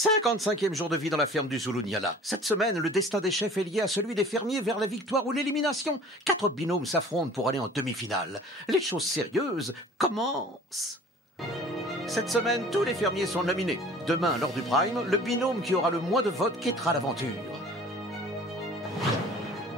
55e jour de vie dans la ferme du Zulu Nyala. Cette semaine, le destin des chefs est lié à celui des fermiers vers la victoire ou l'élimination. 4 binômes s'affrontent pour aller en demi-finale. Les choses sérieuses commencent. Cette semaine, tous les fermiers sont nominés. Demain, lors du prime, le binôme qui aura le moins de votes quittera l'aventure.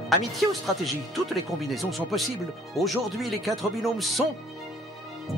Amitié ou stratégie, toutes les combinaisons sont possibles. Aujourd'hui, les 4 binômes sont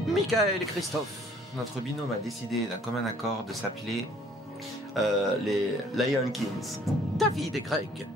Michael et Christophe. Notre binôme a décidé d'un commun accord de s'appeler les Lion Kings. David et Greg.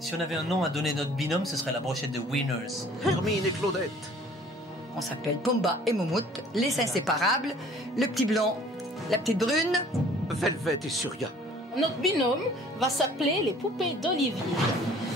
Si on avait un nom à donner à notre binôme, ce serait la brochette de Winners. Hermine et Claudette. On s'appelle Pumba et Moumout, les inséparables, le petit blond, la petite brune. Velvet et Surya. Notre binôme va s'appeler les poupées d'Olivier.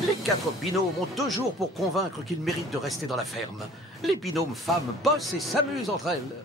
Les 4 binômes ont 2 jours pour convaincre qu'ils méritent de rester dans la ferme. Les binômes femmes bossent et s'amusent entre elles.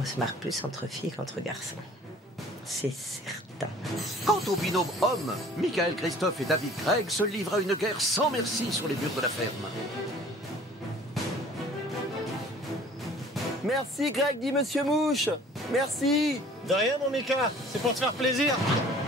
On se marre plus entre filles qu'entre garçons. C'est certain. Quant aux binômes hommes, Michael, Christophe et David Craig se livrent à une guerre sans merci sur les murs de la ferme. Merci Greg, dit Monsieur Mouche. Merci. De rien mon Mika, c'est pour te faire plaisir.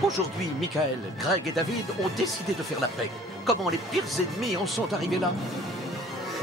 Aujourd'hui, Michael, Greg et David ont décidé de faire la paix. Comment les pires ennemis en sont arrivés là?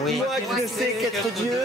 Oui. Moi qui ne sais qu'être Dieu.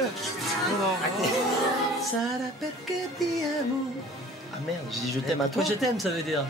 Ah merde, je dis je t'aime à toi. Moi je t'aime, ça veut dire.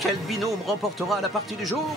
Quel binôme remportera la partie du jour?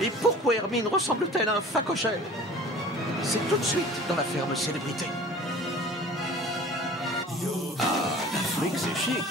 Et pourquoi Hermine ressemble-t-elle à un facochère? C'est tout de suite dans la ferme célébrité. Ah, l'Afrique c'est chic.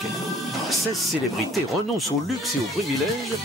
16 célébrités renoncent au luxe et aux privilèges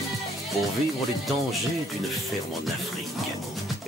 pour vivre les dangers d'une ferme en Afrique.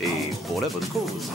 Et pour la bonne cause.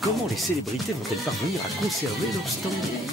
Comment les célébrités vont-elles parvenir à conserver leur standing?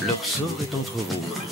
Leur sort est entre vos mains.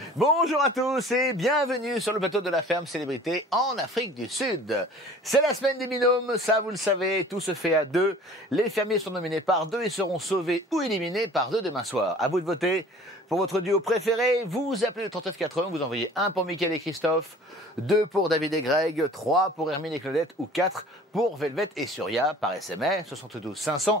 Bonjour à tous et bienvenue sur le plateau de la ferme célébrité en Afrique du Sud. C'est la semaine des binômes, ça vous le savez, tout se fait à 2. Les fermiers sont nominés par 2 et seront sauvés ou éliminés par 2 demain soir. À vous de voter pour votre duo préféré. Vous appelez le 3980, vous envoyez 1 pour Michael et Christophe, 2 pour David et Greg, 3 pour Hermine et Claudette ou 4 pour Velvet et Surya par SMS, 72 500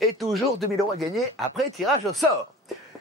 et toujours 2000 € à gagner après tirage au sort.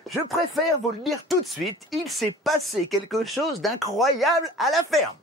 Je préfère vous le dire tout de suite, il s'est passé quelque chose d'incroyable à la ferme.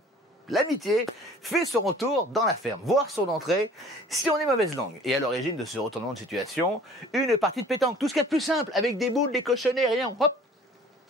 L'amitié fait son retour dans la ferme, voire son entrée, si on est mauvaise langue. Et à l'origine de ce retournement de situation, une partie de pétanque, tout ce qu'il y a de plus simple, avec des boules, des cochonnets, rien, hop,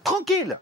tranquille.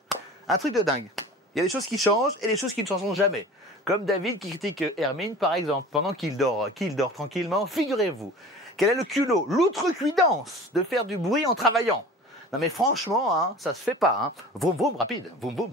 Un truc de dingue. Il y a des choses qui changent et des choses qui ne changeront jamais. Comme David qui critique Hermine, par exemple, pendant qu'il dort tranquillement, figurez-vous qu'elle a le culot, l'outrecuidance de faire du bruit en travaillant. Non mais franchement, hein, ça se fait pas. Hein. Vroom vroom rapide, vroom vroom.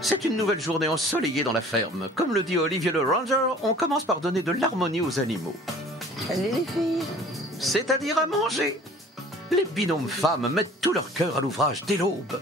C'est une nouvelle journée ensoleillée dans la ferme. Comme le dit Olivier le Ranger, on commence par donner de l'harmonie aux animaux. Allez les filles. C'est-à-dire à manger. Les binômes femmes mettent tout leur cœur à l'ouvrage dès l'aube.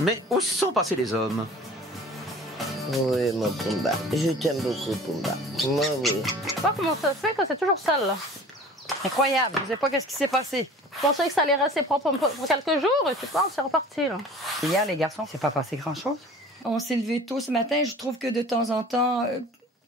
Mais où sont passés les hommes? Oui, mon Pumba. Je t'aime beaucoup, Pumba. Moi, oui. Je sais pas comment ça se fait que c'est toujours sale, là. Incroyable, je sais pas qu'est-ce qui s'est passé. Je pensais que ça allait rester propre pour quelques jours et tu penses, c'est reparti, là. Hier, les garçons, c'est pas passé grand-chose. On s'est levé tôt ce matin. Je trouve que de temps en temps,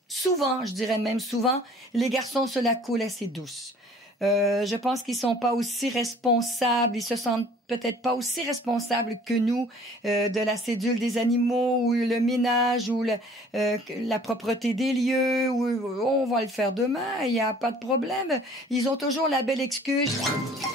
souvent, je dirais même souvent, les garçons se la coulent assez douce. Je pense qu'ils sont pas aussi responsables, ils se sentent peut-être pas aussi responsables que nous de la cédule des animaux ou le ménage ou la propreté des lieux. Ou on va le faire demain, il y a pas de problème. Ils ont toujours la belle excuse.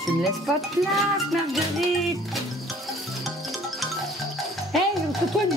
Tu me laisses pas de place, Marguerite. Hey, c'est toi, lui.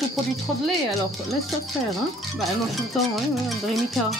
Tu produis trop de lait, alors laisse-toi faire, hein. Bah, moi, tout le temps, hein, Rémika.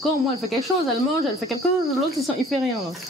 Quand moi, elle fait quelque chose, elle mange, elle fait quelque chose, l'autre, il fait rien. L'autre.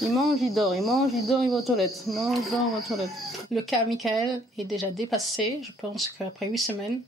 Il mange, il dort, il mange, il dort, il va aux toilettes. Il mange, dort, il va aux toilettes. Le cas Michael est déjà dépassé. Je pense qu'après 8 semaines,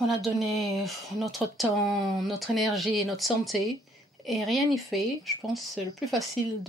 on a donné notre temps, notre énergie et notre santé et rien n'y fait. Je pense que c'est le plus facile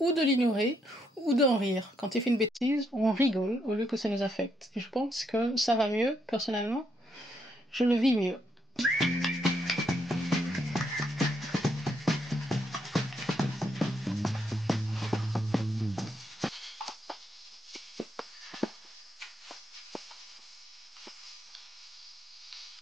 ou de l'ignorer ou d'en rire. Quand il fait une bêtise, on rigole au lieu que ça nous affecte. Et je pense que ça va mieux, personnellement. Je le vis mieux.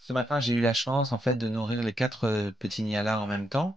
Ce matin, j'ai eu la chance en fait de nourrir les 4 petits Nialas en même temps.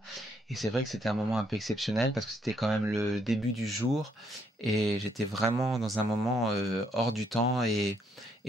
Et c'est vrai que c'était un moment un peu exceptionnel parce que c'était quand même le début du jour. Et j'étais vraiment dans un moment hors du temps. Et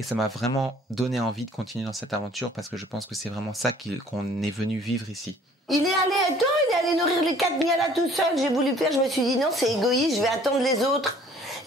ça m'a vraiment donné envie de continuer dans cette aventure parce que je pense que c'est vraiment ça qu'on est venu vivre ici. Il est allé nourrir les 4 Nialas tout seul. J'ai voulu faire, je me suis dit non, c'est égoïste, je vais attendre les autres.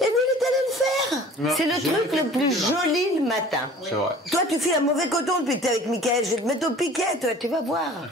Et lui, il est allé le faire. C'est le truc le plus joli le matin. C'est vrai. Toi, tu fais un mauvais coton depuis que t'es avec Michael. Je vais te mettre au piquet, toi, tu vas voir.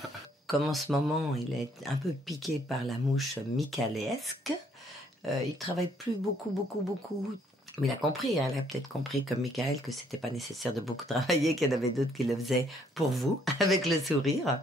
Comme en ce moment, il est un peu piqué par la mouche michaelesque, il travaille plus beaucoup. Mais il a compris, hein, il a peut-être compris comme Michael que c'était pas nécessaire de beaucoup travailler, qu'il y en avait d'autres qui le faisaient pour vous, avec le sourire.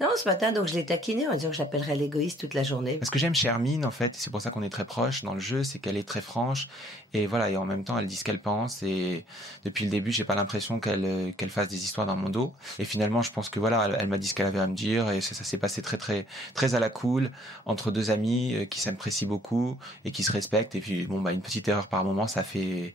Non, ce matin, donc je l'ai taquiné en disant que j'appellerais l'égoïste toute la journée. Ce que j'aime chez Hermine, en fait, et c'est pour ça qu'on est très proches dans le jeu, c'est qu'elle est très franche. Et voilà, et en même temps, elle dit ce qu'elle pense. Et depuis le début, j'ai pas l'impression qu'elle fasse des histoires dans mon dos. Et finalement, je pense que voilà, elle m'a dit ce qu'elle avait à me dire. Et ça s'est passé très à la cool, entre 2 amis qui s'apprécient beaucoup et qui se respectent. Et puis, bon, une petite erreur par moment, ça fait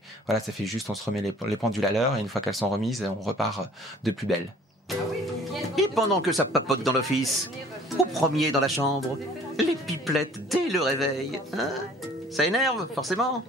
juste, on se remet les pendules à l'heure. Et une fois qu'elles sont remises, on repart de plus belle. Et pendant que ça papote dans l'office, au premier dans la chambre, les pipelettes dès le réveil. Hein, ça énerve, forcément.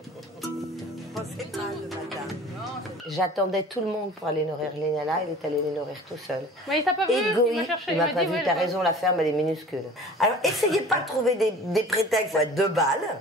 J'attendais tout le monde pour aller nourrir les Nialas. Il est allé les nourrir tout seul. Mais il t'a pas vu, il m'a cherché. Il m'a pas vu, t'as raison, la ferme, elle est minuscule. Alors, essayez pas de trouver des prétextes. Faut être 2 balles.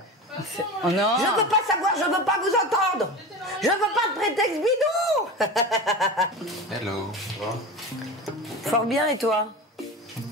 Oh non. Je veux pas savoir, je veux pas vous entendre. Je veux pas de prétexte bidon. Hello. Fort bien, et toi?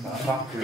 À part que...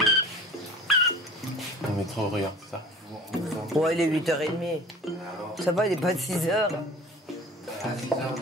On met trop rire, c'est ça. Ouais, il est 8h30. Ça va, il est pas 6h. À 6h,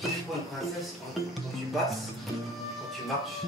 tu sais pour une princesse, quand tu passes, quand tu marches...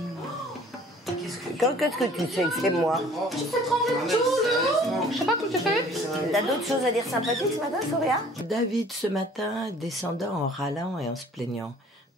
Qu'est-ce que tu sais que c'est moi? Tu fais trembler tout le... Je sais pas comment tu fais. T'as d'autres choses à dire sympathiques ce matin, Soria? David, ce matin, descendant en râlant et en se plaignant.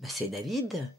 C'est David,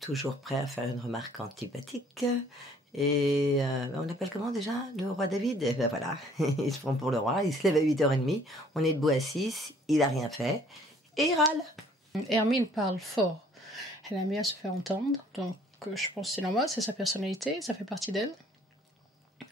toujours prêt à faire une remarque antipathique. Et on l'appelle comment déjà? Le roi David? Et ben voilà, il se prend pour le roi, il se lève à 8h30, on est debout à 6, il a rien fait, et il râle. Hermine parle fort. Elle aime bien se faire entendre, donc je pense que c'est normal, c'est sa personnalité, ça fait partie d'elle.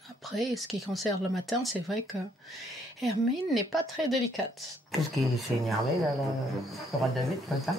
Après, ce qui concerne le matin, c'est vrai que Hermine n'est pas très délicate. Qu'est-ce qui s'est énervé, là, le roi David, comme ça?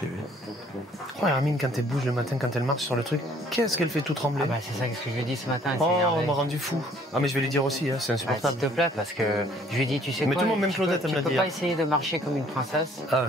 J'ai vu. Oh, Hermine, quand elle bouge le matin, quand elle marche sur le truc, qu'est-ce qu'elle fait tout trembler? Ah bah c'est ça que je lui ai dit ce matin, elle s'est Oh, énervée. on m'a rendu fou. Ah, mais je vais lui dire aussi, hein, c'est insupportable. S'il te plaît, parce que je lui ai dit, tu sais mais quoi, tout le monde, même Claudette, elle me l'a dit. Tu peux pas essayer de marcher comme une princesse. Ah,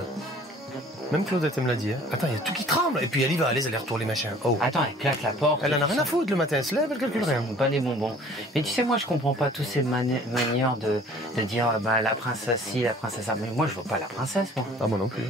même Claudette, elle me l'a dit. Hein. Attends, il y a tout qui tremble. Et puis elle y va, les allers-retours, les machins. Oh. Attends, elle claque la porte. Elle en a rien à foutre le matin, elle se lève, elle calcule rien. Pas les bonbons. Mais tu sais, moi, je comprends pas toutes ces manières de dire bah, la princesse ci, la princesse ça. Mais moi, je veux pas la princesse, moi. Ah, moi non plus.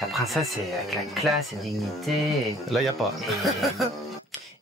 La princesse, c'est avec la classe et dignité. Et... Là, il n'y a pas.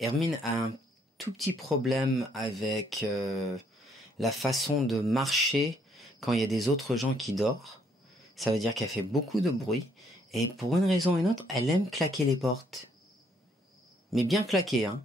Hermine a un tout petit problème avec la façon de marcher quand il y a des autres gens qui dorment. Ça veut dire qu'elle fait beaucoup de bruit. Et pour une raison ou une autre, elle aime claquer les portes. Mais bien claquer, hein.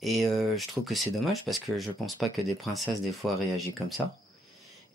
Et je trouve que c'est dommage parce que je pense pas que des princesses, des fois, réagissent comme ça.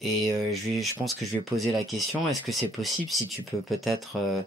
Et je pense que je vais poser la question, est-ce que c'est possible si tu peux peut-être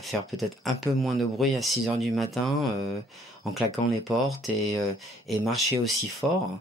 faire peut-être un peu moins de bruit à 6h du matin en claquant les portes et marcher aussi fort?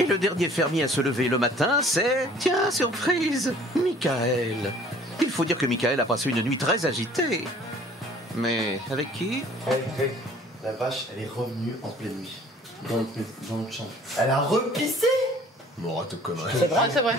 Et le dernier fermier à se lever le matin, c'est... Tiens, surprise, Michael. Il faut dire que Michael a passé une nuit très agitée. Mais avec qui? Avec Greg. La vache, elle est revenue en pleine nuit. Dans notre chambre. Elle a repissé. Bon, arrête de conneries. C'est vrai, c'est vrai.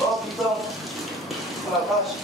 Oh putain. Oh la vache.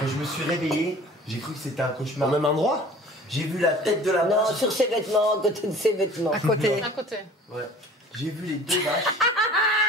Quand je me suis réveillé, j'ai cru que c'était un cauchemar. Au même endroit? J'ai vu la tête de la vache. Non, sur ses vêtements, à côté de ses vêtements. À côté. À côté. Ouais. J'ai vu les 2 vaches.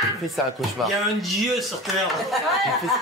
J'ai fait ça un cauchemar. Il y a un dieu sur Terre.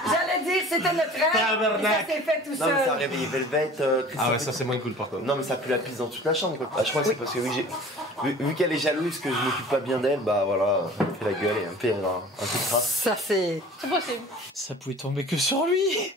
J'allais dire, c'était notre rêve. Et ça s'est fait tout Non, mais ça a seul. réveillé Velvet. Ah ouais, ça c'est moins cool par contre. Non, mais ça pue la pisse dans toute la chambre. Quoi. Ah, je crois que c'est parce que vu qu'elle est jalouse que je m'occupe pas bien d'elle, bah voilà, elle me fait la gueule et un peu de trace. Ça, c'est... C'est possible. Ça pouvait tomber que sur lui.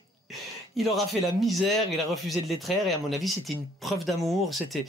Il aura fait la misère, il a refusé de les traire et à mon avis c'était une preuve d'amour, c'était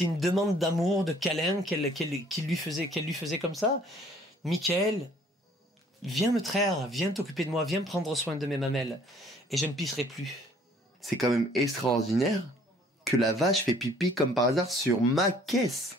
une demande d'amour, de câlin qu'elle lui faisait comme ça. Michael, viens me traire, viens t'occuper de moi, viens prendre soin de mes mamelles et je ne pisserai plus. C'est quand même extraordinaire que la vache fait pipi comme par hasard sur ma caisse.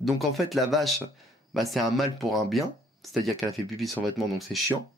Donc en fait la vache, bah, c'est un mal pour un bien, c'est-à-dire qu'elle a fait pipi sur vêtements donc c'est chiant.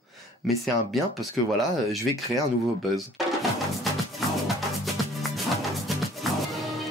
Mais c'est un bien parce que voilà, je vais créer un nouveau buzz.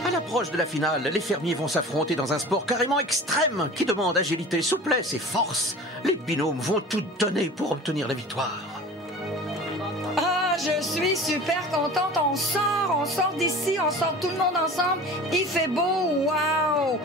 À l'approche de la finale, les fermiers vont s'affronter dans un sport carrément extrême qui demande agilité, souplesse et force. Les binômes vont tout donner pour obtenir la victoire. Ah, je suis super contente. On sort d'ici, on sort tout le monde ensemble. Il fait beau, waouh!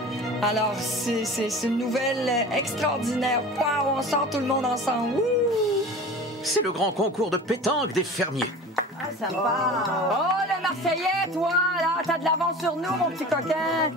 Alors, c'est une nouvelle extraordinaire. Waouh, on sort tout le monde ensemble. Wouh! C'est le grand concours de pétanque des fermiers. Ah, sympa. Oh, le Marseillais, toi, là, t'as de l'avance sur nous, mon petit coquin.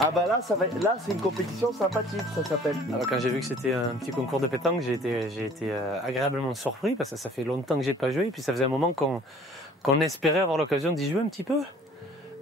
Ah bah là, là c'est une compétition sympathique, ça s'appelle. Alors quand j'ai vu que c'était un petit concours de pétanque, j'ai été agréablement surpris parce que ça fait longtemps que j'ai pas joué et puis ça faisait un moment qu'on espérait avoir l'occasion d'y jouer un petit peu.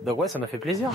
Donc ouais, ça m'a fait plaisir.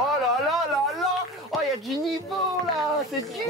Oh là là là là! Oh, il y a du niveau là! C'est dur!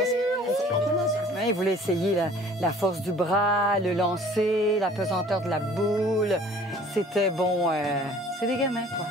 Ouais, il voulait essayer la force du bras, le lancer, la pesanteur de la boule. C'était bon, c'est des gamins, quoi.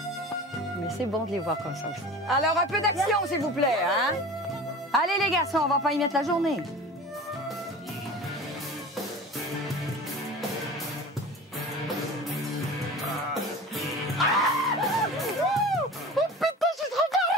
Mais c'est bon de les voir comme ça aussi. Alors, un peu d'action, s'il vous plaît, hein? Allez, les garçons, on va pas y mettre la journée.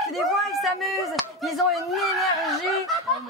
Tu les vois, ils s'amusent. Ils ont une énergie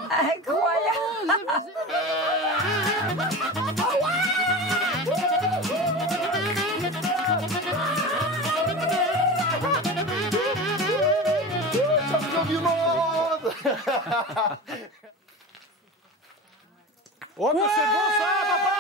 incroyable. Champion du monde! Oh mais c'est beau ça, papa!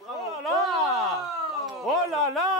Oh là là! Oh là là!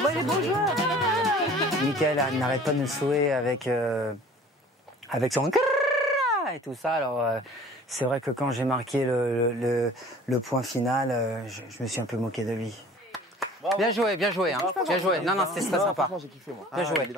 Moi, il est beau joueur. Michael n'arrête pas de nous saouler avec son et tout ça. Alors c'est vrai que quand j'ai marqué le point final, je me suis un peu moqué de lui. Bravo. Bien joué, bien joué. Hein. Bien joué. Non, non, c'était très sympa. J'ai kiffé, moi. Bien joué.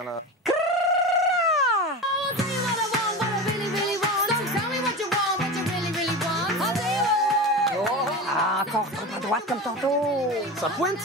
Ah, encore trop à droite comme tantôt. Ça pointe,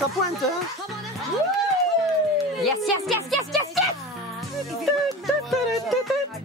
hein? Yes, yes, yes, yes, yes, yes!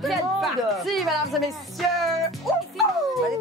Quelle partie, mesdames et messieurs!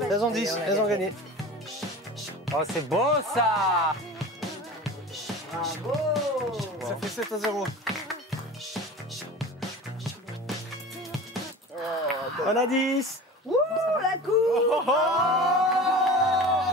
Elles ont 10, elles ont gagné. Oh, c'est beau ça! Ça fait 7-0. On a 10. Ouh, la coupe!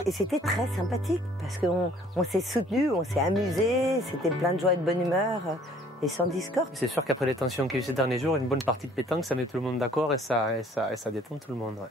Et c'était très sympathique parce qu'on s'est soutenus, on s'est amusés, c'était plein de joie et de bonne humeur et sans discorde. C'est sûr qu'après les tensions qu'il y a eu ces derniers jours, une bonne partie de pétanque, ça met tout le monde d'accord et ça détend tout le monde. Ouais.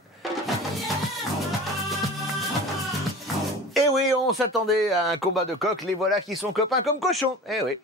Eh oui, on s'attendait à un combat de coqs, les voilà qui sont copains comme cochons. Eh oui.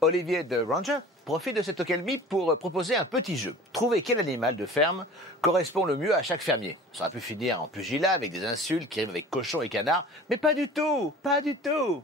Olivier de Ranger profite de cette accalmie pour proposer un petit jeu. Trouver quel animal de ferme correspond le mieux à chaque fermier. Ça aurait pu finir en pugilat avec des insultes qui riment avec cochon et canard, mais pas du tout, pas du tout.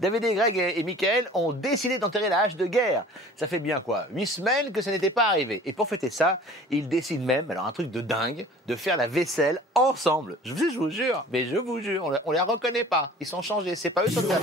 David et Greg et Michael ont décidé d'enterrer la hache de guerre. Ça fait bien quoi 8 semaines que ça n'était pas arrivé. Et pour fêter ça, ils décident même, alors un truc de dingue, de faire la vaisselle ensemble. Je vous jure, mais je vous jure, on les reconnaît pas. Ils sont changés, c'est pas eux qui sont de la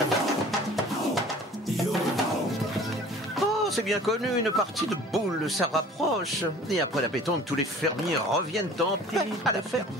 C'est c'est bien connu, une partie de boules, ça rapproche. Et après la pétanque, tous les fermiers reviennent en paix à la ferme.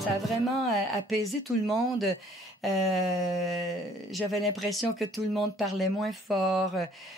Ça a vraiment apaisé tout le monde. J'avais l'impression que tout le monde parlait moins fort.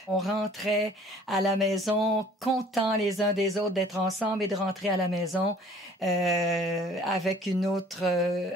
On rentrait à la maison contents les uns des autres d'être ensemble et de rentrer à la maison avec une autre,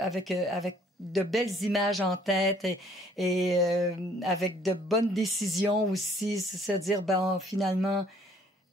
avec de belles images en tête et avec de bonnes décisions aussi. Se dire, ben finalement,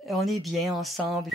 on est bien ensemble.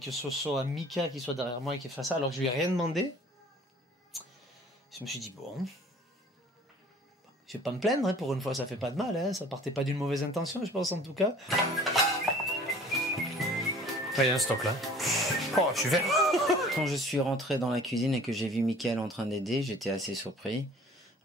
Que ce soit Mika qui soit derrière moi et qui fasse ça, alors que je lui ai rien demandé. Je me suis dit, bon, je vais pas me plaindre, hein, pour une fois ça fait pas de mal, hein, ça partait pas d'une mauvaise intention, je pense en tout cas. Il y a un stock là. Oh, je suis vert. Quand je suis rentré dans la cuisine et que j'ai vu Mickaël en train d'aider, j'étais assez surpris.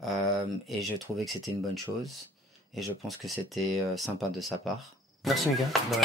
Et je trouvais que c'était une bonne chose. Et je pense que c'était sympa de sa part. Merci Mika. Ouais.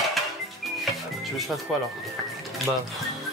Tu veux que je fasse quoi alors? Bah,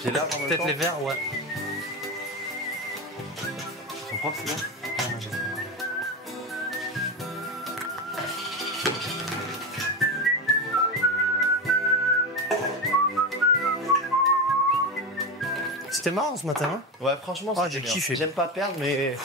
j'ai là peut-être les verts, ouais. Ils sont propres, c'est bien? C'était marrant ce matin, hein? Ouais, franchement, j'ai kiffé. J'aime pas perdre, mais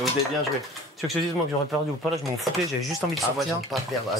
vous avez bien joué. Tu veux que je te dise, moi, que j'aurais perdu ou pas? Là, je m'en foutais, j'avais juste envie de sortir. Moi, j'aime pas perdre.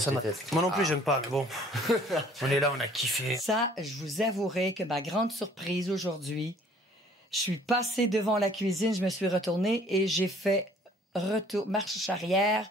Moi non plus, j'aime pas, mais bon. On est là, on a kiffé. Ça, je vous avouerai que ma grande surprise aujourd'hui, je suis passée devant la cuisine, je me suis retournée et j'ai fait marche arrière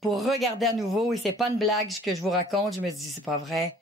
pour regarder à nouveau. Et c'est pas une blague que je vous raconte, je me dis, c'est pas vrai.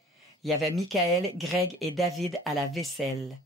Il y avait Mickaël, Greg et David à la vaisselle.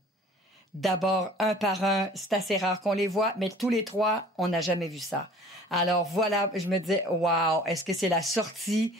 D'abord, un par un, c'est assez rare qu'on les voit, mais tous les trois, on n'a jamais vu ça. Alors voilà, je me disais, waouh, est-ce que c'est la sortie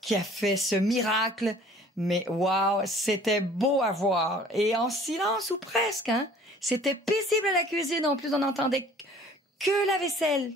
qui a fait ce miracle? Mais waouh, c'était beau à voir. Et en silence ou presque, hein? C'était paisible à la cuisine, en plus on n'entendait que la vaisselle.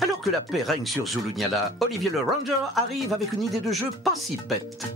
Alors que la paix règne sur Zulunyala, Olivier le Ranger arrive avec une idée de jeu pas si bête.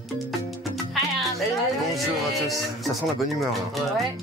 Bonjour à tous. Ça sent la bonne humeur là. Ouais.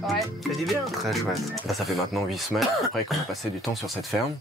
Ça dit bien. Très chouette. Là, ça fait maintenant 8 semaines après qu'on a passé du temps sur cette ferme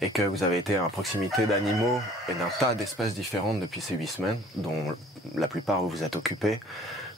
et que vous avez été à proximité d'animaux et d'un tas d'espèces différentes depuis ces 8 semaines, dont la plupart vous vous êtes occupés.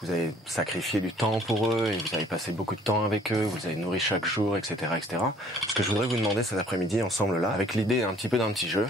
Vous avez sacrifié du temps pour eux et vous avez passé beaucoup de temps avec eux, vous avez nourri chaque jour, etc., etc. Ce que je voudrais vous demander cet après-midi ensemble là, avec l'idée un petit peu d'un petit jeu,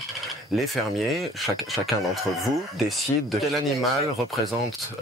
les fermiers, chacun d'entre vous, décide de quel animal représente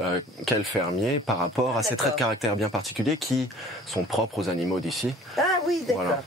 quel fermier par rapport à ces traits de caractère bien particuliers qui sont propres aux animaux d'ici. Ah oui, d'accord. Voilà.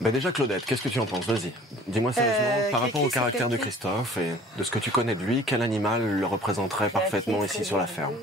Ben déjà Claudette, qu'est-ce que tu en penses? Vas-y, dis-moi sérieusement, par rapport au caractère de Christophe et de ce que tu connais de lui, quel animal le représenterait parfaitement ici sur la ferme?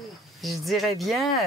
Je dirais bien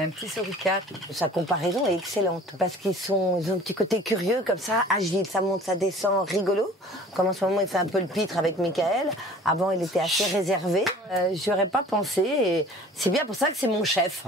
un petit suricate. Sa comparaison est excellente parce ils ont un petit côté curieux comme ça, agile, ça monte, ça descend, rigolo. Comme en ce moment il fait un peu le pitre avec Mickaël. Avant il était assez réservé. J'y aurais pas pensé et c'est bien pour ça que c'est mon chef.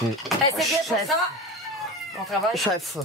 C'est bien pour ça qu'on travaille. Chef.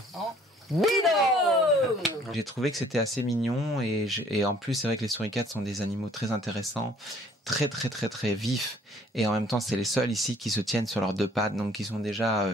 J'ai trouvé que c'était assez mignon et en plus c'est vrai que les souricates sont des animaux très intéressants, très très très très vifs et en même temps c'est les seuls ici qui se tiennent sur leurs deux pattes, donc qui sont déjà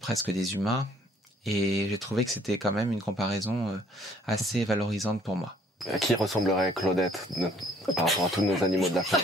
presque des humains, et j'ai trouvé que c'était quand même une comparaison assez valorisante pour moi. À qui ressemblerait Claudette par rapport à tous nos animaux de la ferme?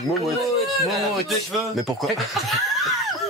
Moumoute. Mais pourquoi?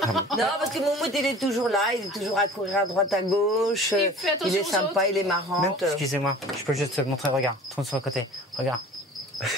Non, parce que Moumoute, il est toujours là, il est toujours à courir à droite, à gauche. Il est sympa, il est marrant. Excusez-moi, je peux juste te montrer, regarde, tourne sur le côté, regarde.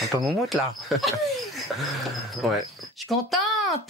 Un peu Moumoute, là. Ouais. Je suis contente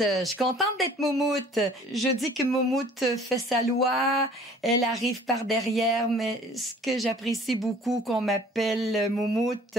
d'être Moumoute. Je dis que Moumoute fait sa loi, elle arrive par derrière, mais ce que j'apprécie beaucoup qu'on m'appelle Moumoute,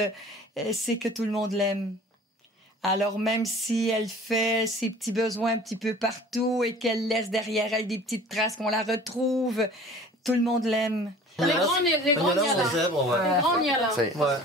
c'est que tout le monde l'aime. Alors même si elle fait ses petits besoins un petit peu partout et qu'elle laisse derrière elle des petites traces qu'on la retrouve, tout le monde l'aime. Les grands Niala. Les grands Niala.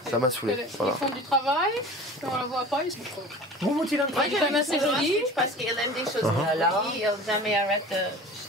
Ça m'a saoulé. Voilà. Ils font du travail, puis on ne le voit pas, ils sont trop. Il est quand même assez joli. Parce qu'il aime des choses jolies, il jamais arrête de...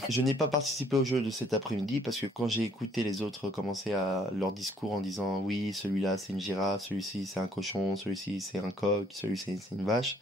Je n'ai pas participé au jeu de cet après-midi parce que quand j'ai écouté les autres commencer à leur discours en disant oui, celui-là c'est une girafe, celui-ci c'est un cochon, celui-ci c'est un coq, celui-ci c'est une vache,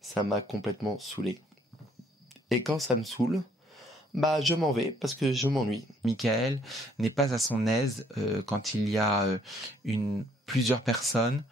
ça m'a complètement saoulé. Et quand ça me saoule, bah je m'en vais parce que je m'ennuie. Michael n'est pas à son aise quand il y a plusieurs personnes.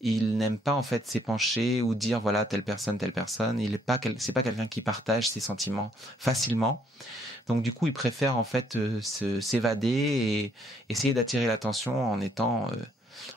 Il n'aime pas en fait s'épancher ou dire voilà telle personne. C'est pas quelqu'un qui partage ses sentiments facilement. Donc du coup, il préfère en fait s'évader et essayer d'attirer l'attention en étant,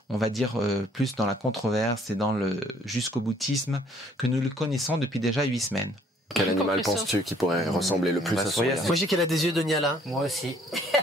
on va dire, plus dans la controverse et dans le jusqu'au boutisme que nous le connaissons depuis déjà 8 semaines. Quel animal penses-tu qui pourrait ressembler le plus à Soya? Moi, j'ai qu'elle a des yeux de Niala. Moi aussi.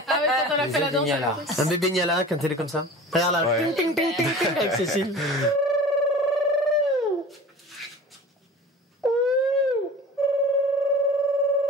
Ah oui, quand on a fait la danse. Un bébé Niala quand elle est comme ça. Regarde là. Ouais. Ting, ting, ting, ting, ting, avec Cécile.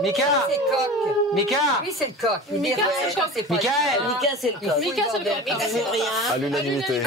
Mika, C'est le coq. Mika, Lui, c'est le coq. Mika, c'est le coq. C'est pas Michael. Mika, c'est le coq. Mika, c'est le coq. Il fait rien. À l'unanimité.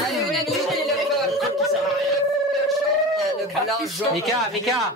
Le blanc jaune. Mika,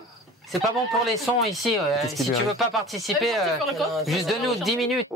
c'est pas bon pour les sons ici. Qu'est-ce qui Si lui tu veux arrive pas participer, Allez, sortez pour le coq. juste donne-nous 10 minutes.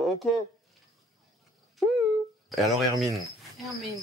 Et alors Hermine,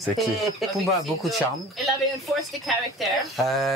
c'est qui? Pumba a beaucoup de charme. Il avait une force de caractère.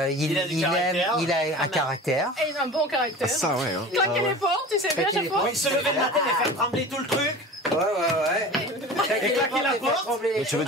Il a un caractère. Et il a un bon caractère. Ça ouais. Hein. Claquer les portes, il sait bien à chaque fois. Il se levait le matin et faire trembler tout le truc. Ouais. Et claquer la porte. Mais tu veux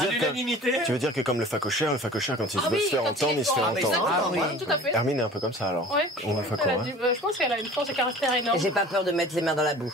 dire que comme le facochère quand il veut se faire entendre, il se fait entendre. Ah oui. Tout à fait. Hermine est un peu comme ça alors. Ouais. On le fait quoi, hein? Je pense qu'elle a une force de caractère énorme. Et j'ai pas peur de mettre les mains dans la boue.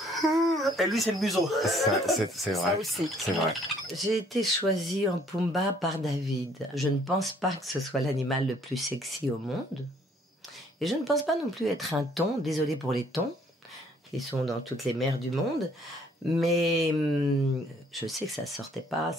Et lui, c'est le museau. C'est vrai. Ça aussi. C'est vrai. J'ai été choisie en Pumba par David. Je ne pense pas que ce soit l'animal le plus sexy au monde. Et je ne pense pas non plus être un thon, désolé pour les thons, qui sont dans toutes les mers du monde. Mais je sais que ça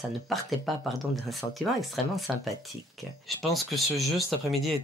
ne partait pas d'un sentiment extrêmement sympathique. Je pense que ce jeu cet après-midi a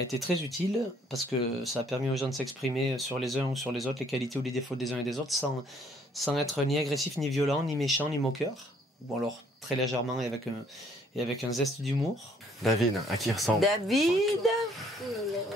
été très utile parce que ça a permis aux gens de s'exprimer sur les uns ou sur les autres, les qualités ou les défauts des uns et des autres, sans être ni agressif, ni violent, ni méchant, ni moqueur. Ou alors très légèrement et avec un zeste d'humour. David, à qui ressemble? David,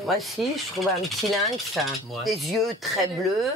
moi si, je trouve un petit lynx, des yeux très bleus,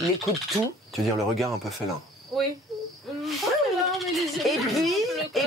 il écoute tout. Tu veux dire le regard un peu félin? Oui. Et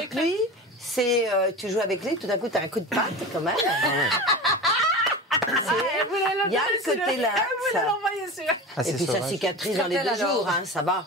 puis, c'est tu joues avec lui, tout d'un coup, t'as un coup de patte quand même. Il y a le côté là. Et puis ça cicatrise dans les 2 jours, hein, ça va.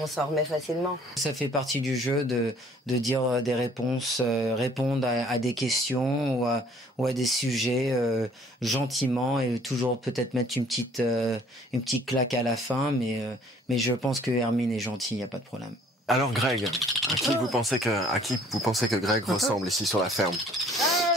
On s'en remet facilement. Ça fait partie du jeu de dire des réponses, répondre à des questions ou à des sujets gentiment et toujours peut-être mettre une petite claque à la fin, mais je pense que Hermine est gentille, il n'y a pas de problème. Alors Greg, à qui vous pensez que Greg ressemble ici sur la ferme?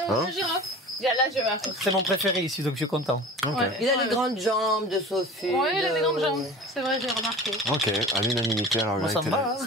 La girafe. La girafe. C'est mon préféré ici, donc je suis content. Okay. Ouais. Il a les grandes jambes de Sophie. Oui, il a des grandes jambes. C'est vrai, j'ai remarqué. Ok, à l'unanimité, alors Greg,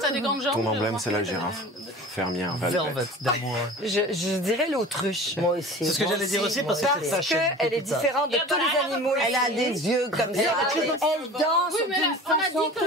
t'as des grandes jambes. Ton emblème, c'est la girafe. Fermière, Velvet. d'amour. Je dirais l'autruche. Moi aussi. C'est ce que j'allais dire aussi parce qu'elle est différente de tous les animaux. Elle a des yeux comme ça. Elle danse d'une façon très.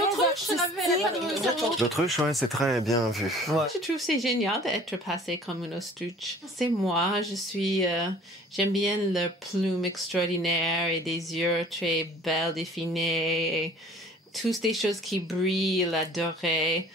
L'autruche, ouais, c'est très bien vu. Ouais. Je trouve c'est génial d'être passé comme une autruche. C'est moi, j'aime bien leur plume extraordinaire et des yeux très belles, définis, et toutes des choses qui brillent, la dorée.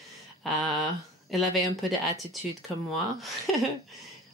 Elle avait un peu d'attitude comme moi.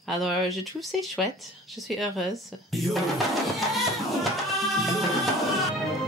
Alors, je trouve c'est chouette. Je suis heureuse.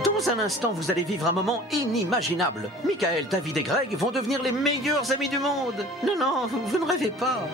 Dans un instant, vous allez vivre un moment inimaginable. Michael, David et Greg vont devenir les meilleurs amis du monde. Non, vous ne rêvez pas.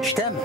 Je t'aime.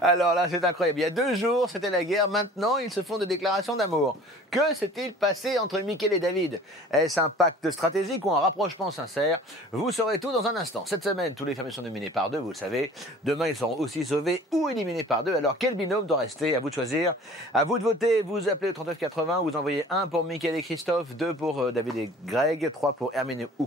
Alors là, c'est incroyable. Il y a 2 jours, c'était la guerre. Maintenant, ils se font des déclarations d'amour. Que s'est-il passé entre Michael et David? Est-ce un pacte stratégique ou un rapprochement sincère? Vous saurez tout dans un instant. Cette semaine, tous les fermiers sont nominés par 2, vous le savez. Demain, ils seront aussi sauvés ou éliminés par 2. Alors, quel binôme doit rester? À vous de choisir. À vous de voter. Vous appelez le 3980. Vous envoyez 1 pour Michael et Christophe, 2 pour David et Greg, 3 pour Hermine ou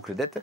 Claudette,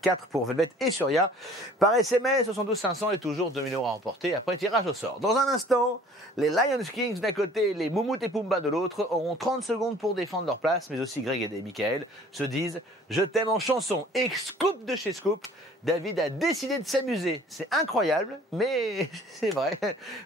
4 pour Velvet et Surya. Par SMS, 72 500 et toujours 2000 € à remporter après tirage au sort. Dans un instant, les Lion Kings d'un côté, les Moumout et Pumba de l'autre auront 30 secondes pour défendre leur place, mais aussi Greg et Michael se disent « Je t'aime » en chanson. Et scoop de chez Scoop, David a décidé de s'amuser. C'est incroyable, mais c'est vrai.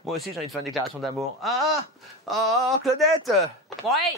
Moi aussi, j'ai envie de faire une déclaration d'amour. Claudette! Ouais.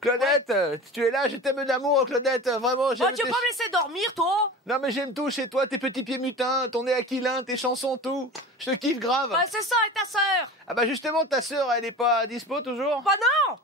Claudette, tu es là, je t'aime d'amour, Claudette, vraiment. Tu vas pas me laisser dormir, toi? Non, mais j'aime tout chez toi, tes petits pieds mutins, ton nez aquilin, tes chansons, tout. Je te kiffe grave. Ouais, c'est ça, et ta sœur? Ah bah justement, ta sœur, elle est pas dispo toujours? Bah non.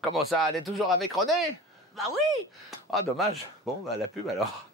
Comment ça, elle est toujours avec René? Bah oui. Ah, dommage. Bon, bah la pub alors.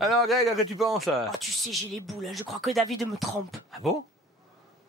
Alors Greg, à quoi tu penses? Oh, tu sais, j'ai les boules, je crois que David me trompe. Ah bon?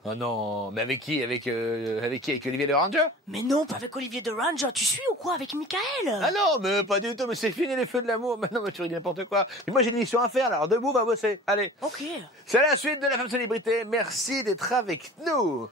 Oh non, mais avec qui? Avec Olivier de Ranger? Mais non, pas avec Olivier de Ranger, tu suis ou quoi? Avec Michael? Ah non, mais pas du tout, mais c'est fini les feux de l'amour. Mais non, mais tu dis n'importe quoi. Et moi j'ai une mission à faire, là. Alors debout, va bosser. Allez. Ok. C'est la suite de la femme célébrité. Merci d'être avec nous.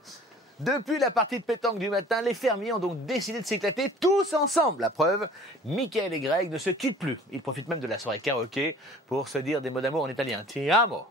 Depuis la partie de pétanque du matin, les fermiers ont donc décidé de s'éclater tous ensemble. La preuve, Michael et Greg ne se quittent plus. Ils profitent même de la soirée karaoké pour se dire des mots d'amour en italien. Ti amo.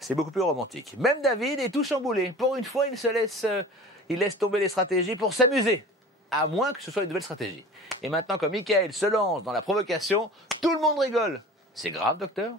C'est beaucoup plus romantique. Même David est tout chamboulé. Pour une fois, il laisse tomber les stratégies pour s'amuser. À moins que ce soit une nouvelle stratégie. Et maintenant, quand Michael se lance dans la provocation, tout le monde rigole. C'est grave, docteur?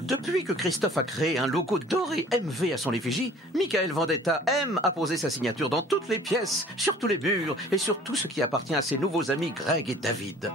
Depuis que Christophe a créé un logo doré MV à son effigie, Michael Vendetta aime apposer sa signature dans toutes les pièces, sur tous les murs et sur tout ce qui appartient à ses nouveaux amis Greg et David.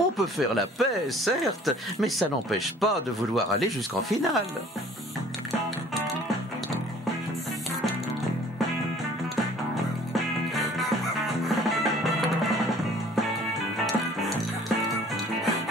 On peut faire la paix, certes, mais ça n'empêche pas de vouloir aller jusqu'en finale.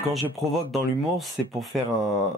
Quand je provoque dans l'humour, c'est pour faire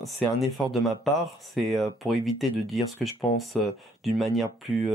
c'est un effort de ma part, c'est pour éviter de dire ce que je pense d'une manière plus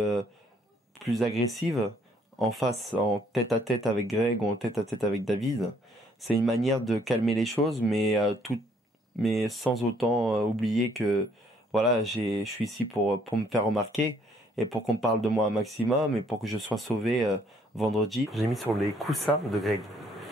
agressive, en face, en tête à tête avec Greg ou en tête à tête avec David. C'est une manière de calmer les choses, mais sans autant oublier que voilà, je suis ici pour me faire remarquer et pour qu'on parle de moi un maximum et pour que je sois sauvé vendredi. J'ai mis sur les coussins de Greg.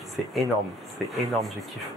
C'est énorme, je kiffe.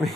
Oui,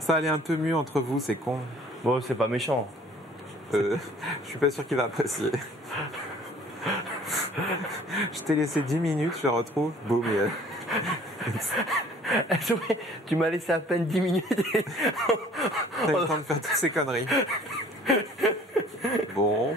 ça allait un peu mieux entre vous, c'est con. Bon, c'est pas méchant. Je suis pas sûr qu'il va apprécier. Je t'ai laissé 10 minutes, je le retrouve. Boum. Tu m'as laissé à peine 10 minutes. T'as eu le temps de faire toutes ces conneries. Bon.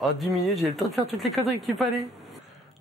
En 10 minutes, j'ai eu le temps de faire toutes les conneries qu'il fallait.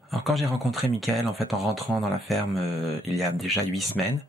Alors quand j'ai rencontré Michael, en fait, en rentrant dans la ferme il y a déjà 8 semaines,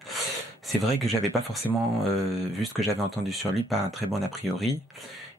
c'est vrai que j'avais pas forcément vu ce que j'avais entendu sur lui, pas un très bon a priori,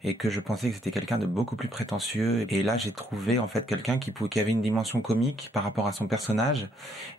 et que je pensais que c'était quelqu'un de beaucoup plus prétentieux. Et là, j'ai trouvé en fait quelqu'un qui avait une dimension comique par rapport à son personnage,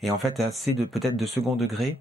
et en fait assez peut-être de second degré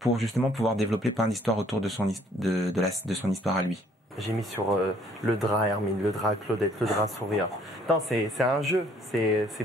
pour justement pouvoir développer plein d'histoires autour de son histoire à lui. J'ai mis sur le drap à Hermine, le drap à Claudette, le drap à Sourire. Non, c'est un jeu.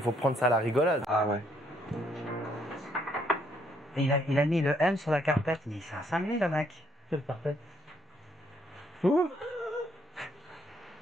Faut prendre ça à la rigolade. Ah ouais. Il a mis le M sur la carpette. Il dit, c'est un cinglé, le mec. Quelle carpette? On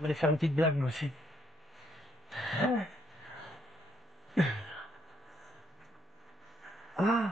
va aller faire une petite blague, moi aussi. Ah.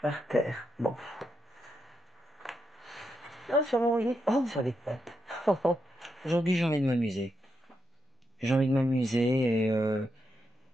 Par terre. Bon. Oh, sur mon lit. Oh, sur les pattes. Aujourd'hui, j'ai envie de m'amuser. J'ai envie de m'amuser et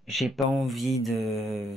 j'ai pas envie de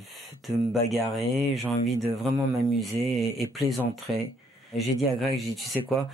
me bagarrer. J'ai envie de vraiment m'amuser et plaisanter. Et j'ai dit à Greg, tu sais quoi,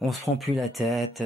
on se prend plus la tête,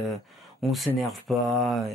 on s'énerve pas.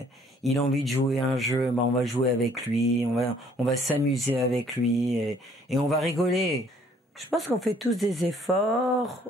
Il a envie de jouer un jeu, on va jouer avec lui, on va s'amuser avec lui et on va rigoler. Je pense qu'on fait tous des efforts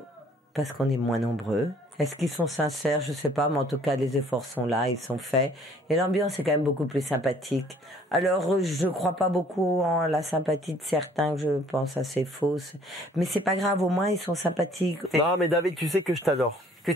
parce qu'on est moins nombreux. Est-ce qu'ils sont sincères? Je sais pas, mais en tout cas, les efforts sont là, ils sont faits. Et l'ambiance est quand même beaucoup plus sympathique. Alors, je crois pas beaucoup en la sympathie de certains, que je pense assez fausse. Mais c'est pas grave, au moins, ils sont sympathiques. Non, mais David, tu sais que je t'adore. Que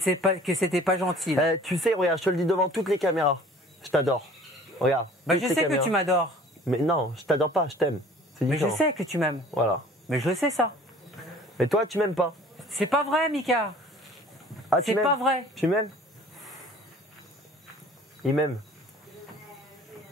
c'était pas gentil. Tu sais, regarde, je te le dis devant toutes les caméras. Je t'adore. Regarde. Bah, je sais que tu m'adores. Mais non, je t'adore pas, je t'aime. Mais je sais que tu m'aimes. Voilà. Mais je sais ça. Mais toi, tu m'aimes pas. C'est pas vrai, Mika. Ah, c'est pas vrai. Tu m'aimes? Il m'aime.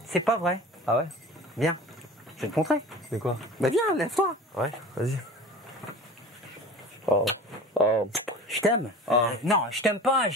C'est pas vrai. Ah ouais? Viens, je vais te montrer. C'est quoi? Bah viens, lève-toi. Ouais, vas-y. Oh. Oh. Je t'aime. Oh. Non, je t'aime pas.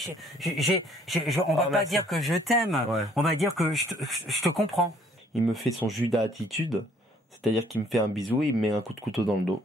On va pas merci. dire que je t'aime. Ouais. On va dire que je te comprends. Il me fait son Judas attitude, c'est-à-dire qu'il me fait un bisou et il me met un coup de couteau dans le dos.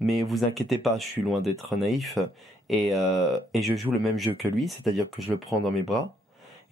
Mais vous inquiétez pas, je suis loin d'être naïf et je joue le même jeu que lui, c'est-à-dire que je le prends dans mes bras.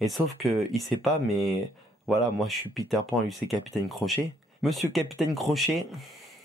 Et sauf qu'il sait pas, mais voilà, moi je suis Peter Pan et lui c'est Capitaine Crochet. Monsieur Capitaine Crochet,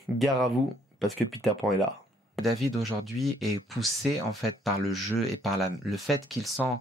gare à vous, parce que Peter Pan est là. David aujourd'hui est poussé en fait par le jeu et par le fait qu'il sent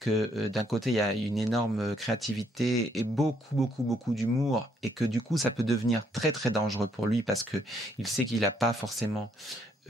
que d'un côté il y a une énorme créativité et beaucoup d'humour et que du coup ça peut devenir très très dangereux pour lui parce que il sait qu'il n'a pas forcément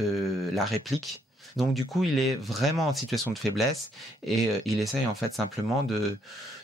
la réplique. Donc du coup il est vraiment en situation de faiblesse et il essaye en fait simplement de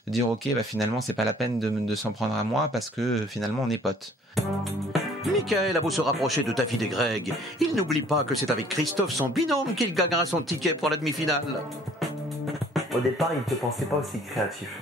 dire ok bah finalement c'est pas la peine de s'en prendre à moi parce que finalement on est potes. Michael a beau se rapprocher de David et Greg, il n'oublie pas que c'est avec Christophe, son binôme, qu'il gagnera son ticket pour la demi-finale. Au départ, il ne te pensait pas aussi créatif.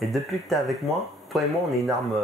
Et depuis que tu es avec moi, toi et moi, on est une arme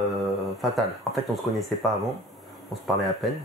fatale. En fait, on ne se connaissait pas avant, on se parlait à peine.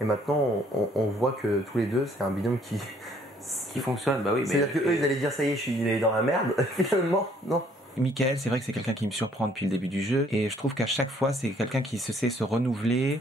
Et maintenant, on voit que tous les deux, c'est un binôme qui fonctionne, bah oui. C'est-à-dire qu'eux, ils allaient dire ça y est, il est dans la merde. Finalement, non. Michael, c'est vrai que c'est quelqu'un qui me surprend depuis le début du jeu et je trouve qu'à chaque fois c'est quelqu'un qui sait se renouveler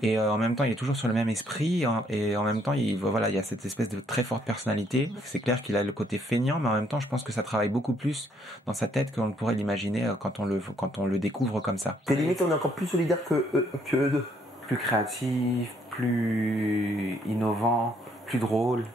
et en même temps il est toujours sur le même esprit et en même temps il y a cette espèce de très forte personnalité. C'est clair qu'il a le côté feignant mais en même temps je pense que ça travaille beaucoup plus dans sa tête qu'on ne pourrait l'imaginer quand on le découvre comme ça. T'es limite on est encore plus solidaire que eux deux. Plus créatif, plus innovant, plus drôle.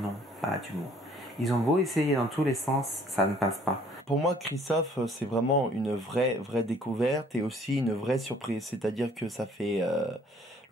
Non, pas d'humour. Ils ont beau essayer dans tous les sens, ça ne passe pas. Pour moi, Christophe, c'est vraiment une vraie découverte et aussi une vraie surprise. C'est-à-dire que ça fait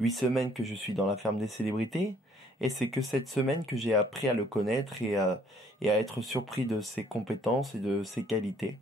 8 semaines que je suis dans la ferme des célébrités et c'est que cette semaine que j'ai appris à le connaître et à être surpris de ses compétences et de ses qualités.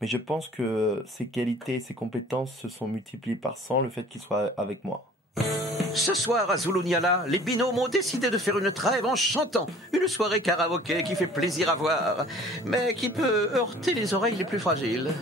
Mais je pense que ses qualités et ses compétences se sont multipliées par 100 le fait qu'il soit avec moi. Ce soir à Zuluniala, les binômes ont décidé de faire une trêve en chantant. Une soirée karaoké qui fait plaisir à voir, mais qui peut heurter les oreilles les plus fragiles.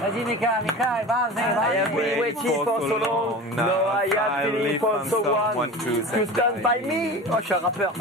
Vas-y Michael, vas-y. I have been waiting for so long. No, I have been for someone to stand by me. Oh, je suis un rappeur.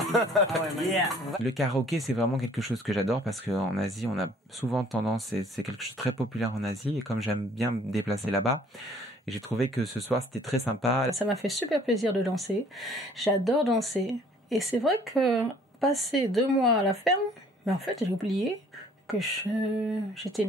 Yeah. Le karaoké, c'est vraiment quelque chose que j'adore parce qu'en Asie, on a souvent tendance, c'est quelque chose de très populaire en Asie et comme j'aime bien me déplacer là-bas, et j'ai trouvé que ce soir, c'était très sympa. Ça m'a fait super plaisir de danser. J'adore danser. Et c'est vrai que passer 2 mois à la ferme, mais en fait, j'ai oublié que j'étais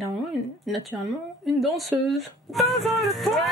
naturellement une danseuse. Besoin de toi.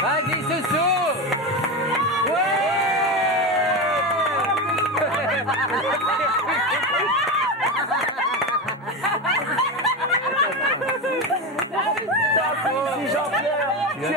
Vas-y, Soussou.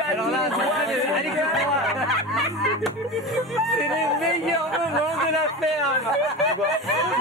Alors là, c'est les meilleurs moments de la ferme.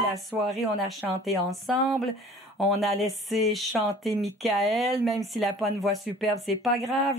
La soirée, on a chanté ensemble. On a laissé chanter Michael, même s'il n'a pas une voix superbe, c'est pas grave.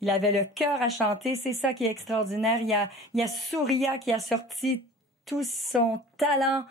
Il avait le cœur à chanter, c'est ça qui est extraordinaire. Il y a Souria qui a sorti tout son talent,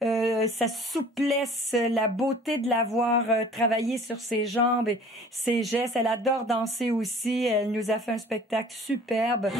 sa souplesse, la beauté de l'avoir travaillé sur ses jambes et ses gestes. Elle adore danser aussi. Elle nous a fait un spectacle superbe.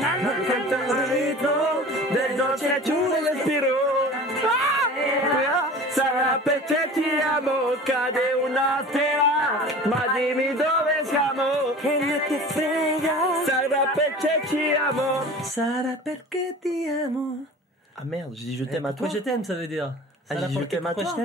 Ah merde, je dis je t'aime à toi. Pourquoi je t'aime, ça veut dire? Ah, je dis je t'aime à toi.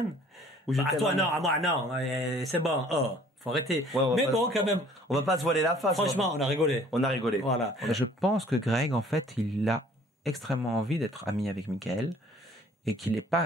Ou je à t'aime toi, à non, moi. à moi, non. C'est bon. Oh, faut arrêter. Ouais, Mais bon, quand même. On va pas se voiler la face. Franchement, on a rigolé. On a rigolé. Voilà. Je pense que Greg, en fait, il a extrêmement envie d'être ami avec Michael et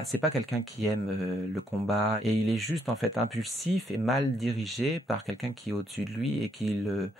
c'est pas quelqu'un qui aime le combat et il est juste en fait impulsif et mal dirigé par quelqu'un qui est au-dessus de lui et qui le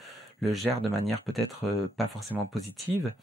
gère de manière peut-être pas forcément positive.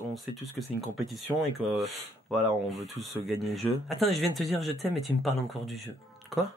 On sait tous que c'est une compétition et que voilà, on veut tous gagner le jeu. Attends, je viens de te dire je t'aime et tu me parles encore du jeu. Quoi?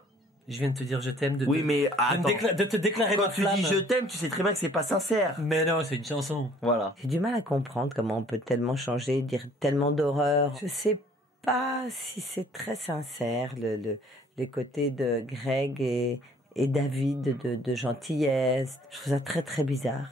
Je viens de te dire je t'aime Oui, mais attends. de te déclarer Quand ma tu flamme. dis je t'aime, tu sais très bien que c'est pas sincère. Mais non, c'est une chanson. Voilà. J'ai du mal à comprendre comment on peut tellement changer, dire tellement d'horreur. Je sais pas si c'est très sincère, les côtés de Greg et David de gentillesse. Je trouve ça très très bizarre.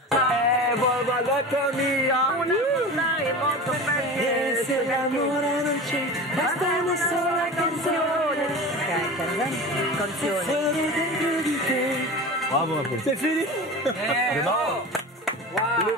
Bravo, c'est fini. Le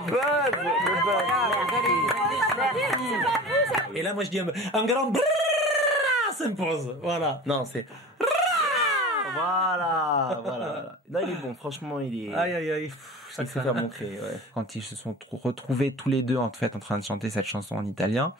buzz. Et là, moi, je dis un grand s'impose. Voilà. Non, c'est. Voilà. Là, il est bon. Franchement, il est. Aïe. Ça fait faire montrer. Ouais. Quand ils se sont retrouvés tous les deux en fait en train de chanter cette chanson en italien,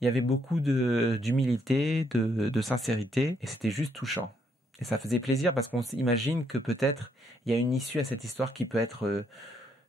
il y avait beaucoup d'humilité, de sincérité, et c'était juste touchant. Et ça faisait plaisir parce qu'on s'imagine que peut-être il y a une issue à cette histoire qui peut être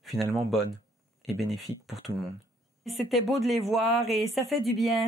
finalement bonne et bénéfique pour tout le monde. C'était beau de les voir et ça fait du bien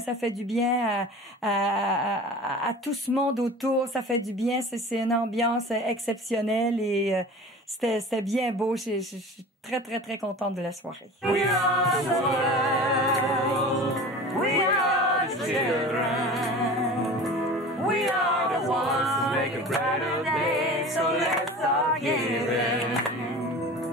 à tout ce monde autour, ça fait du bien, c'est une ambiance exceptionnelle et c'était bien beau, je suis très très très contente de la soirée. We are the world, we are the children, we are the ones who make a brighter day, so let's start giving.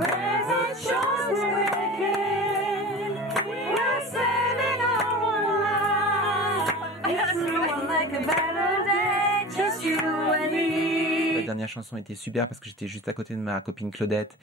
There's a choice we're making, we're saving our lives. Yes, we will make a better day, just you and me. La dernière chanson était super parce que j'étais juste à côté de ma copine Claudette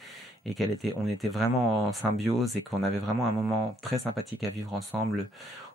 et on était vraiment en symbiose et qu'on avait vraiment un moment très sympathique à vivre ensemble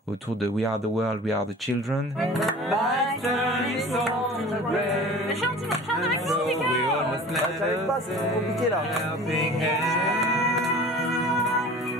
autour de We Are the World, We Are the Children. By turning soul to red. Chante avec nous, Mika. J'arrive pas, c'est trop compliqué là.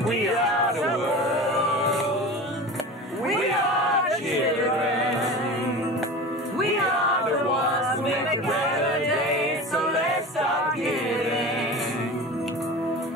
We are the world. We are the children. We are the ones who make a better day. So let's start giving.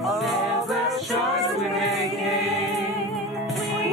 All the choice we're making,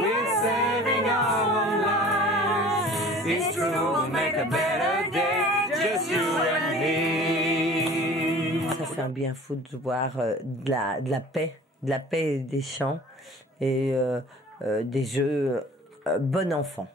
we're saving our lives. It's true, we'll make a better day. Just you and me. Ça fait un bien fou de voir de la paix et des chants et des jeux bon enfant.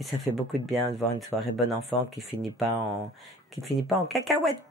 Et ça fait beaucoup de bien de voir une soirée bon enfant qui finit pas en cacahuète.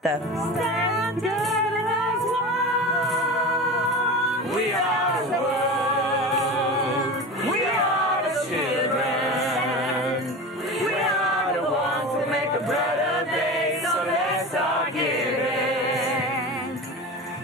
We are the world. We are the children. We are the ones who make a better day. So let's start giving.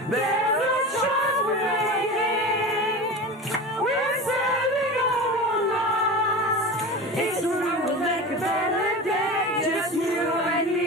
There's a choice we're making. We're saving our lives. It's true, we'll make a better day. Just you and me.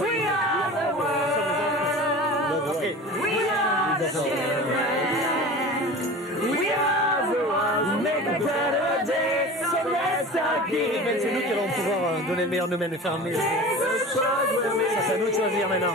We are the world. We are the children. We are the ones who make a better day. So let's start giving. C'est nous qui allons pouvoir donner le meilleur de nous-mêmes et faire un meilleur. Ça, c'est à nous de choisir maintenant.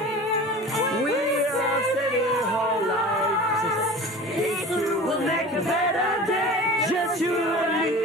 We are saving our lives. It's true, we'll make a better day. Just you and me.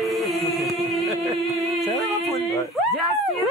C'est vrai, ma poule. Just you.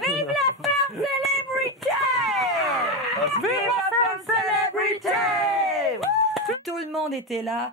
Vive la ferme célébrité! Vive la ferme célébrité! Tout le monde était là.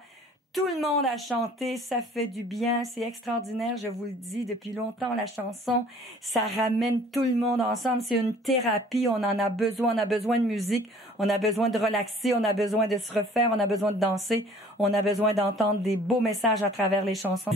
Tout le monde a chanté, ça fait du bien, c'est extraordinaire, je vous le dis depuis longtemps, la chanson, ça ramène tout le monde ensemble, c'est une thérapie, on en a besoin de musique, on a besoin de relaxer, on a besoin de se refaire, on a besoin de danser, on a besoin d'entendre des beaux messages à travers les chansons.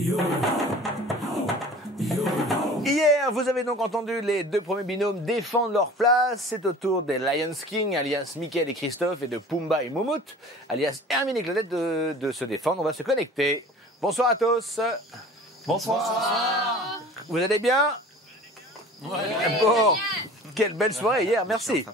Hier, vous avez donc entendu les deux premiers binômes défendre leur place. C'est au tour des Lions King, alias Mickaël et Christophe, et de Pumba et Moumout, alias Hermine et Claudette, de se défendre. On va se connecter. Bonsoir à tous. Bonsoir. Vous allez bien? Ouais. Bon. Quelle belle soirée hier, merci.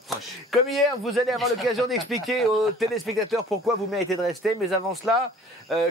Comme hier, vous allez avoir l'occasion d'expliquer aux téléspectateurs pourquoi vous méritez de rester. Mais avant cela,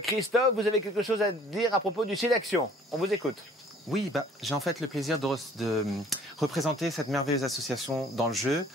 Christophe, vous avez quelque chose à dire à propos du site d'action. On vous écoute. Oui, j'ai en fait le plaisir de représenter cette merveilleuse association dans le jeu.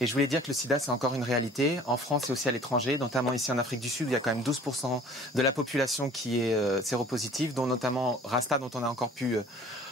Et je voulais dire que le sida, c'est encore une réalité, en France et aussi à l'étranger, notamment ici en Afrique du Sud, où il y a quand même 12% de la population qui est séropositive, dont notamment Rasta, dont on a encore pu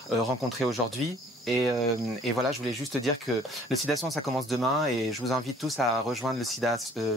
rencontrer aujourd'hui. Et voilà, je voulais juste dire que le SIDAction, ça commence demain et je vous invite tous à rejoindre le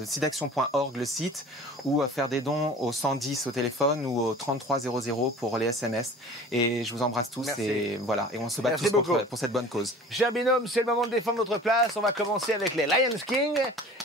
sidaction.org, le site, ou à faire des dons au 110 au téléphone ou au 3300 pour les SMS. Et je vous embrasse tous. Merci. Et voilà, et on se bat Merci tous beaucoup. pour cette bonne cause. Cher binôme, c'est le moment de défendre votre place. On va commencer avec les Lions King.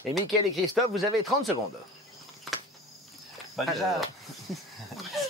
Et Mickaël et Christophe, vous avez 30 secondes.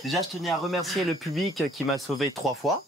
Déjà, je tenais à remercier le public qui m'a sauvé 3 fois.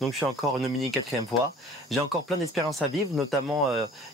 Donc je suis encore nominé 4e fois. J'ai encore plein d'espérances à vivre, notamment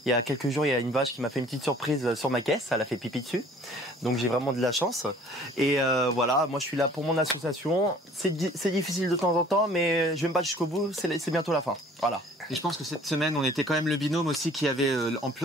il y a quelques jours, il y a une vache qui m'a fait une petite surprise sur ma caisse, elle a fait pipi dessus. Donc j'ai vraiment de la chance. Et voilà, moi je suis là pour mon association. C'est difficile de temps en temps, mais je vais me battre jusqu'au bout, c'est bientôt la fin. Voilà. Et je pense que cette semaine, on était quand même le binôme aussi qui avait,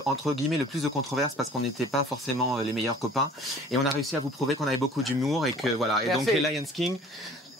entre guillemets, le plus de controverses parce qu'on n'était pas forcément les meilleurs copains. Et on a réussi à vous prouver qu'on avait beaucoup d'humour et que voilà. Et Merci. donc les Lions King,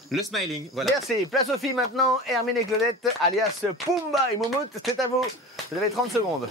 le smiling, voilà. Merci. Place aux filles maintenant. Hermine et Claudette, alias Pumba et Moumout, c'est à vous. Vous avez 30 secondes.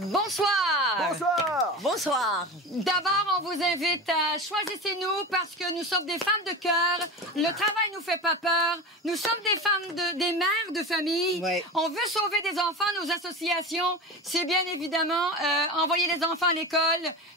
Bonsoir. Bonsoir. Bonsoir. D'abord, on vous invite à choisissez-nous parce que nous sommes des femmes de cœur. Le travail nous fait pas peur. Nous sommes des femmes, des mères de famille. On veut sauver des enfants. Nos associations, c'est bien évidemment envoyer les enfants à l'école.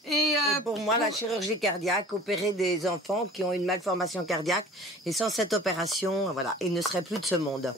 Et pour moi, la chirurgie cardiaque, opérer des enfants qui ont une malformation cardiaque. Et sans cette opération, voilà, ils ne seraient plus de ce monde.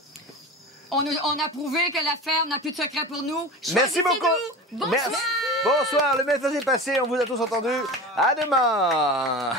On a prouvé que la ferme n'a plus de secret pour nous. Merci beaucoup. Bonsoir. Merci. Bonsoir, le message est passé, on vous a tous entendus. À demain.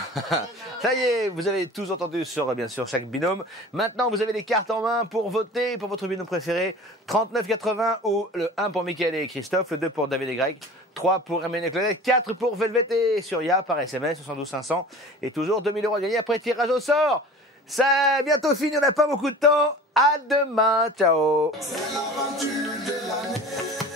Ça y est, vous avez tous entendu sur, bien sûr, chaque binôme. Maintenant, vous avez les cartes en main pour voter pour votre binôme préféré. 39,80 ou le 1 pour Mickaël et Christophe, le 2 pour David et Greg, 3 pour Hermine et Claudette, 4 pour Velvet et Surya par SMS, 72 500. Et toujours 2000 € à gagner après tirage au sort. Ça a bientôt fini, on n'a pas beaucoup de temps. À demain, ciao.